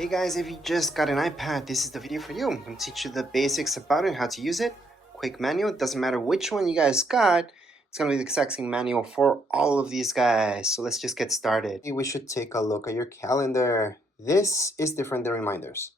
Hey guys, if you just got an iPad, this is the video for you. I'm going to teach you the basics about it, how to use it. Quick manual, doesn't matter which one you guys got, it's going to be the exact same manual for all of these guys. So let's just get started. We should take a look at your calendar. This is different than reminders.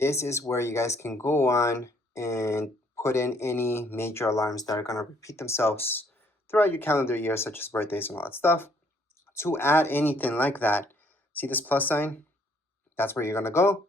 This is where you guys can go on and put in any major alarms that are going to repeat themselves throughout your calendar year, such as birthdays and all that stuff. To add anything like that, see this plus sign? That's where you're going to go.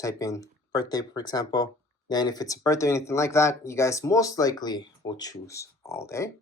Type in birthday, for example. Then if it's a birthday or anything like that, you guys most likely will choose all day.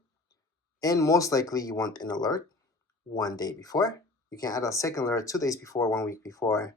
And most likely you want an alert 1 day before. You can add a second alert 2 days before, 1 week before,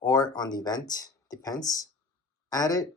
or on the event, depends. Add it,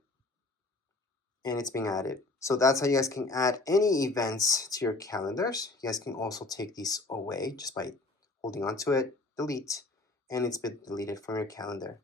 and it's being added. So that's how you guys can add any events to your calendars. You guys can also take these away just by holding onto it, delete, and it's been deleted from your calendar.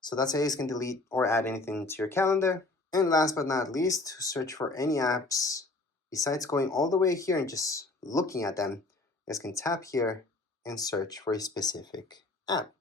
So that's how you guys can delete or add anything to your calendar. And last but not least, to search for any apps, besides going all the way here and just looking at them, you guys can tap here and search for a specific app,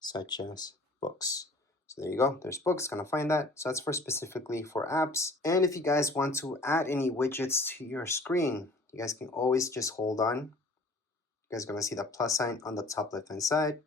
such as books. So there you go, there's books, gonna find that. So that's for specifically for apps. And if you guys want to add any widgets to your screen, you guys can always just hold on. You guys are gonna see the plus sign on the top left hand side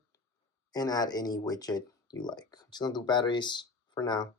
and add any widget you like. I'm just gonna do batteries for now.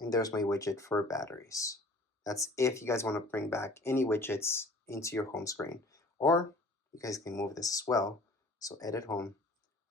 And there's my widget for batteries. That's if you guys want to bring back any widgets into your home screen. Or you guys can move this as well. So edit home,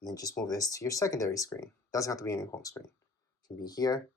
and then just move this to your secondary screen. Doesn't have to be in your home screen. It can be here.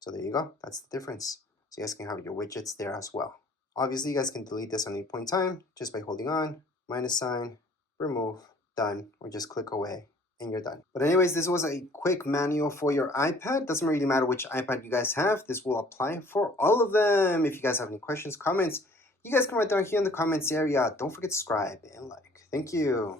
So there you go. That's the difference. So you guys can have your widgets there as well. Obviously, you guys can delete this at any point in time just by holding on, minus sign, remove, done, or just click away and you're done. But anyways, this was a quick manual for your iPad. Doesn't really matter which iPad you guys have. This will apply for all of them. If you guys have any questions, comments, you guys can write down here in the comments area. Don't forget to subscribe and like. Thank you.